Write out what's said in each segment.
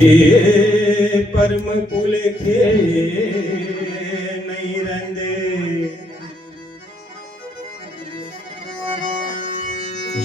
परम भुलेखे नहीं रहंदे,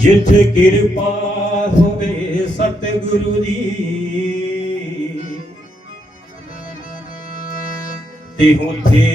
जिथे किरपा होवे सतगुरु दी ते उथे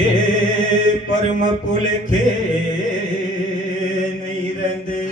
परम भुलेखे नहीं रहंदे।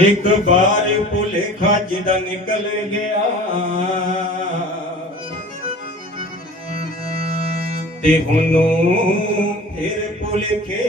एक बार भुलेखा जिदा निकल गया ते हुनू फिर भुलेखे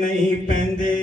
नहीं पैंदे।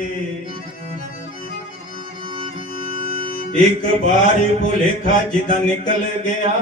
एक बार भुलेखा जिदा निकल गया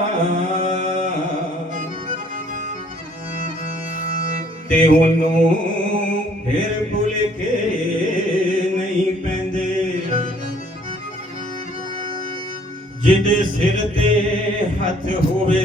ते हुनू फिर भुलेखे नहीं पैंदे। जिदे सिर ते हथ होवे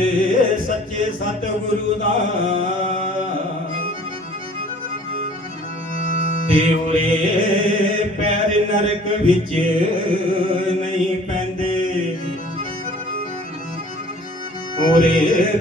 सच्चे सतगुरु दा ते उरे पैर नरक विच नहीं पैंदे। उरे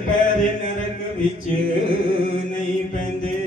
पैर नरक विच नहीं पैंदे।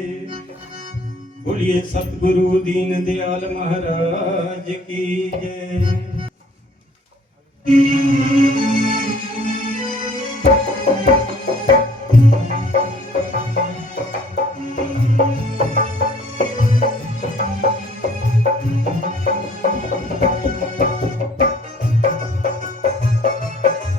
बोलिए सतगुरु दीन दयाल महाराज की जय।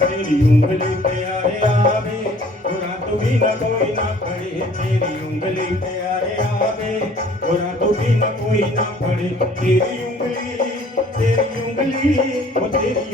तेरी उंगली पे आए आवे तू भी न कोई ना पड़े। तेरी उंगली पे आए आवे तू भी न कोई ना पड़े। तेरी उंगली तेरी उंगली ओ तेरी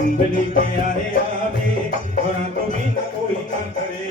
उंगली पे आए आवे तू भी न कोई ना पड़े।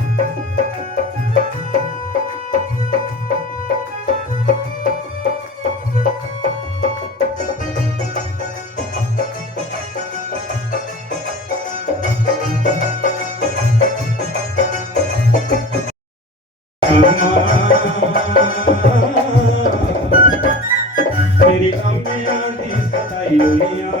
तेरी अम्मियां दी सताई होइयां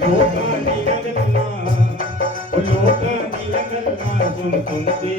लोकां दियां गल्लां सुन के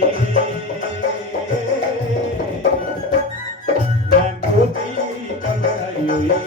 मैं मोती घबराई होइयां।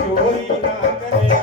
चोरी ना करया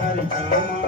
हर शामा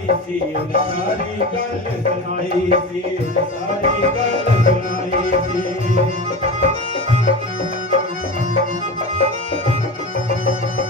सारी गल सुनाई सी सारी गल सुनाई सी।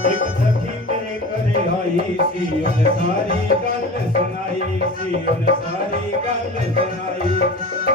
एक सखी मेरे घरे आई सी उन्हें सारी गल सुनाई सी उन्हें सारी गल सुनाई।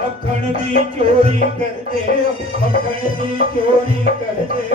मक्खन दी चोरी कर दे मक्खन दी चोरी कर दे।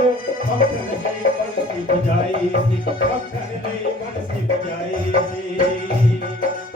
मक्खन लई बंसी बजाई सी मक्खन लई बंसी बजाई सी।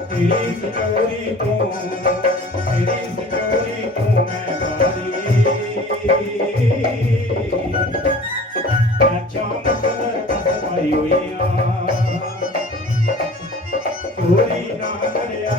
तेरी चोरी को मैं बारी शाम कदर बसवाई होइया। चोरी ना करया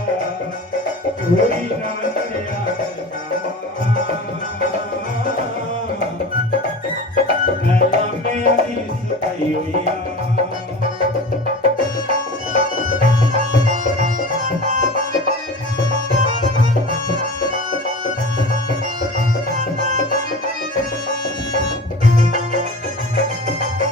लैला मेरी सताई होइया।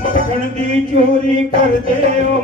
मक्खन दी चोरी कर दे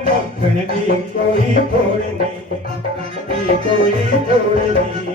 मक्खन दी कोई थोड़ नहीं। मक्खन दी कोई थोड़ नहीं।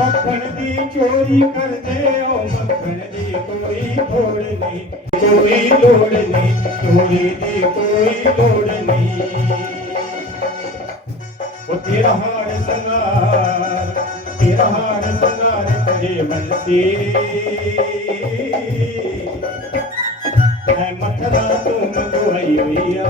ਮੱਖਣ ਦੀ ਚੋਰੀ ਕਰਦੇ ਹੋ ਮੱਖਣ ਦੀ ਕੋਈ ਲੋੜ ਨਹੀਂ ਕੋਈ ਲੋੜ ਨਹੀਂ ਚੋਰੀ ਦੀ ਕੋਈ ਲੋੜ ਨਹੀਂ ਉਹ ਤੇਰਾ ਹਾਰ ਸੰਗਾਰ ਕਰੇ ਬੰਸੀ ਮੈਂ ਮਥਰਾ ਤੂੰ ਮੰਗਵਾਈ ਹੋਈ ਆ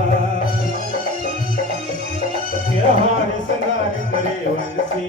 ਤੇਰਾ ਹਾਰ ਸੰਗਾਰ ਕਰੇ ਬੰਸੀ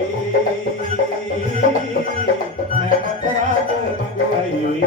ਮੈਂ ਮਥਰਾ ਤੂੰ ਮੰਗਵਾਈ ਹੋਈ ਆ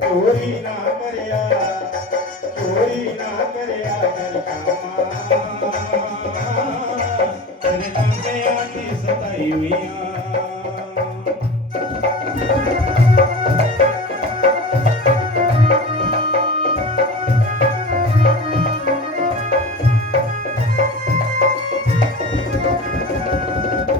ਚੋਰੀ ਨਾ ਕਰਿਆ ਕਰ ਕਾਮਾ ਤੇਰੇ ਕੰਮਿਆਂ ਦੀ ਸਤਾਈ ਹੋਈਆਂ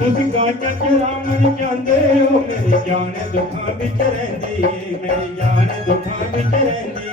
ਤੁਸੀਂ ਗਾਂਜਾਂ ਚ ਰਾਮਣ ਜਾਂਦੇ ਹੋ ਮੇਰੀ ਜਾਨ ਦੁੱਖਾਂ ਵਿੱਚ ਰਹਿੰਦੀ ਏ ਮੇਰੀ ਜਾਨ ਦੁੱਖਾਂ ਵਿੱਚ ਰਹਿੰਦੀ ਏ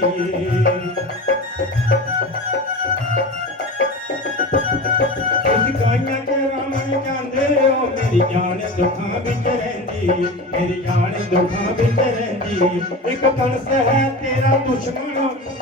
ਤੁਸੀਂ ਗਾਂਜਾਂ ਚ ਰਾਮਣ ਜਾਂਦੇ ਹੋ ਮੇਰੀ ਜਾਨ ਦੁੱਖਾਂ ਵਿੱਚ ਰਹਿੰਦੀ ਏ ਮੇਰੀ ਜਾਨ ਦੁੱਖਾਂ ਵਿੱਚ ਰਹਿੰਦੀ ਏ ਇੱਕ ਕਣਸ ਹੈ ਤੇਰਾ ਦੁਸ਼ਮਣ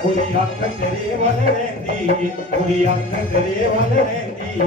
ਉਹਦੀ ਅੱਖ ਤੇਰੇ ਵੱਲ ਰਹਿੰਦੀ ਏ ਉਹਦੀ ਅੱਖ ਤੇਰੇ ਵੱਲ ਰਹਿੰਦੀ ਏ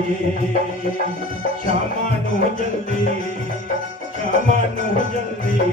ਸ਼ਾਮਾਂ ਨੂੰ ਜਲਦੀ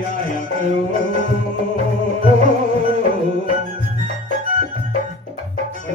ਆਇਆ ਕਰੋ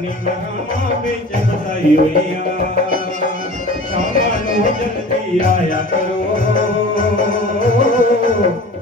ਨੀ ਮਹਾਮਾਂ ਵਿੱਚ ਬਸਾਈ ਹੋਈਆਂ ਸ਼ਾਮਾਂ ਨੂੰ ਜਲਦੀ ਆਇਆ ਕਰੋ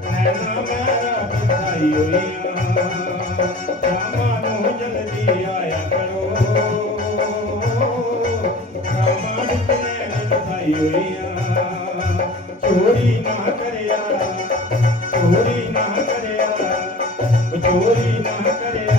ਨੈਣਾ ਮੇਰਾ ਬਸਾਈ ਹੋਈਆਂ ਸ਼ਾਮਾਂ ਨੂੰ ਜਲਦੀ ਆਇਆ ਕਰੋ ਸ਼ਾਮਾਂ ਵਿੱਚ ਨੈਣਾ ਬਸਾਈ ਹੋਈਆਂ ਚੋਰੀ ਨਾ ਕਰਿਆ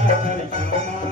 ਕਰ ਸ਼ਾਮਾਂ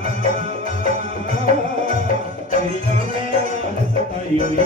ਤੇਰੀ ਨਾਮਿਆਂ ਨਾਲ ਸਤਾਈ ਹੋਈਆਂ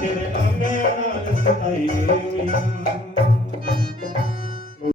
ਤੇਰੇ ਨਾਮਿਆਂ ਨਾਲ ਸਤਾਈ ਹੋਈਆਂ